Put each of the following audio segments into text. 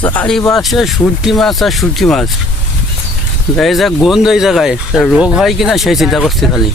চারিপাশে শুটকি মাছ আর শুটকি মাছ। এই যে গন্ধ এই জায়গায় রোগ হয় কিনা সেই চিন্তা করছি খালি।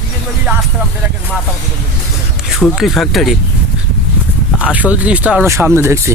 শুটকি ফ্যাক্টরি, আসল জিনিসটা আরো সামনে দেখছি।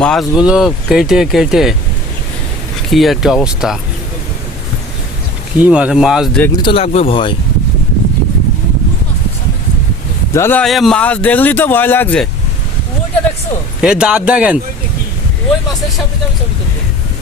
মাছগুলো কেটে কেটে কি একটা অবস্থা। কি মাছ, মাছ দেখলি তো লাগবে ভয়। দাদা এ মাছ দেখলি তো ভয় লাগছে। এ দাঁত দেখেন,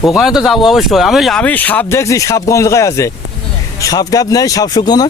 ওখানে তো যাবো অবশ্যই। আমি আমি সাপ দেখছি, সাপ কোন জায়গায় আছে? সাপ টাপ নেই, সাপ শুকনো না।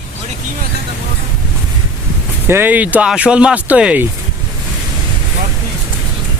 এই তো আসল মাছ তো। এই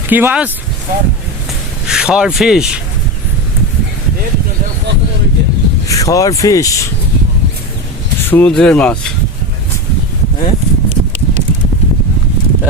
কি মাছ? শর্টফিশ, শর্টফিশ, সমুদ্রের মাছ।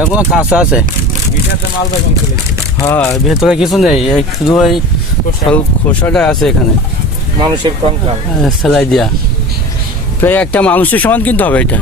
এখনো কাঁচা আছে। হ্যাঁ, ভেতরে কিছু নেই, শুধু ওই খোসাটা আছে এখানে। মানুষের কঙ্কাল সেলাই দিয়া প্রায় একটা মানুষের সমান কিনতে হবে এটা।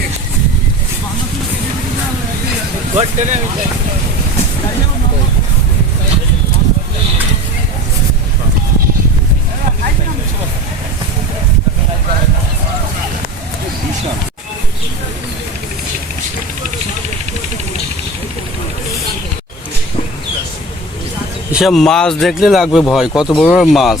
এসব মাছ দেখলে লাগবে ভয়, কত বড় বড় মাছ।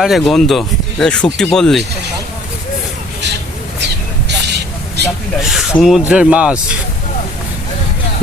আরে গন্ধ, শুকটি পড়লি। সমুদ্রের মাছ,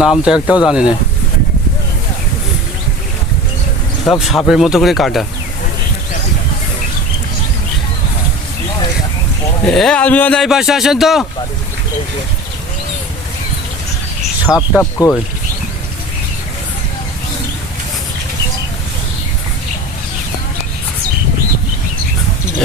নাম তো একটাও জানি না। সব সাপের মতো করে কাটা। এ আলমিরা এই পাশে আসেন তো। সাপ টাপ কই?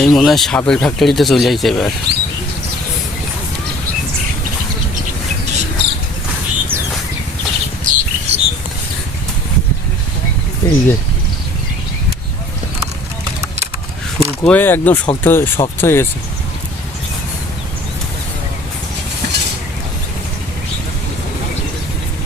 এই মনে হয় সাপের ফ্যাক্টরিতে চলে যাইছে এবার। এই যে শুকোয় একদম শক্ত শক্ত হয়ে গেছে।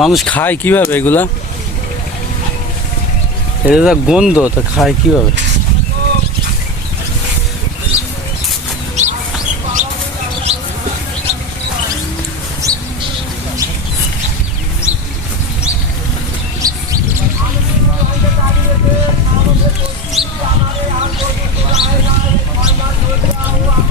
মানুষ খায় কিভাবে এগুলা? এটা যা গন্ধ, তা খায় কিভাবে?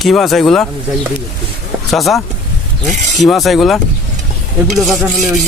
কি মাছ এগুলা চাচা? কি মাছ এগুলা? এগুলো বাজান হলে ওই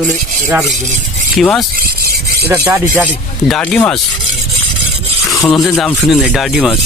হলে কি মাছ এটা? ডাডি ডাডি ডাডি মাছ। কোনোদিন দাম শুনি নাই ডাডি মাছ।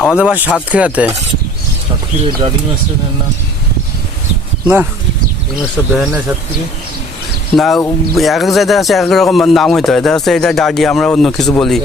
আমাদের বাসা সাতক্ষীরাতে। সাতক্ষীরে ডাডি মাছ না? না এই মাছটা দেয় না সাতক্ষীরে। না, এক এক জায়গায় আছে এক এক রকম নাম হইতে হয়। এটা ডাডি, আমরা অন্য কিছু বলি।